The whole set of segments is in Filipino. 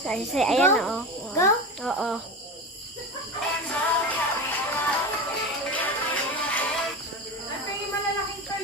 Say, ayan na, oh. Go? Oo.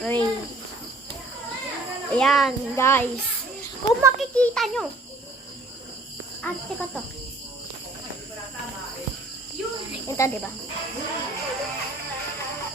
Uy. Ayan, guys. Kung makikita nyo. Ate ko to. Ito, diba?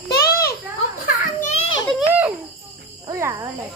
Te! Ang pangit! Patingin! Ulit.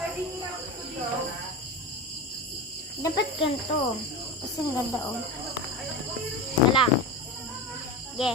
Dapat ganito. Kasi ang ganda, oh. Teka lang. Sige.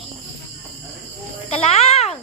Teka lang!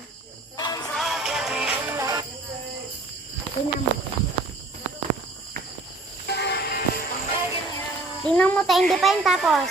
Tingnan mo. Tingnan mo, tayo. Hindi pa yun tapos.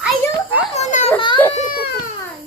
Ayusin mo naman!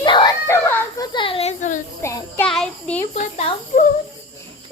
Tawa-tawa ako sa resulta. Kahit di pa tapos.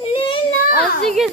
Lila! Oh, sige.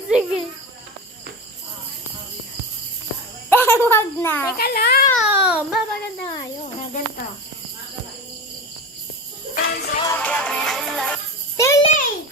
Huwag na. Teka lang! Maganda nga yun. Ganito. Too late!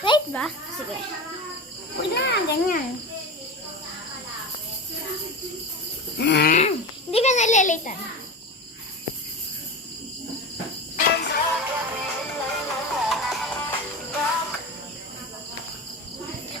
Wait ba? Sige. Huwag na, ganyan. Hindi ka nalilitan.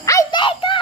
Ay, teka!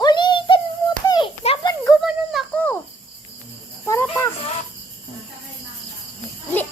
Ulitin mo, te! Dapat gumanon ako. Para pa. Li...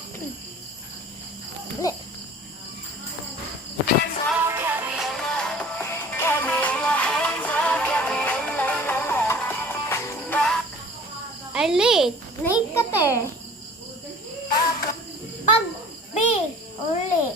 Li... Ay, late. Late ka, te. Pag, B, uli.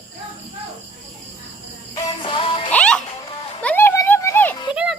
Eh! Mali! Teka lang.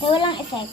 Te, walang effect.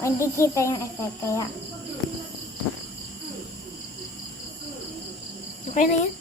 O, hindi kita yung effect, kaya. Okay na yan?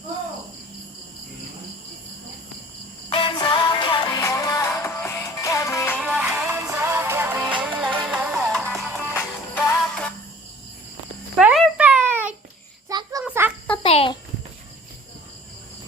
Perfect! Saktong-sakto, te.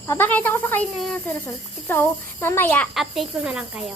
Papakita ko sa kayo na yung result. So, mamaya, update ko na lang kayo.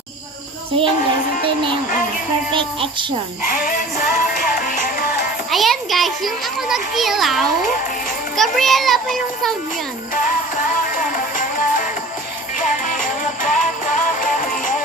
So, yan guys. Ito na yung perfect action. Ayan, guys. Yung ako nag-ilaw, Gabriela pa yung sound yan.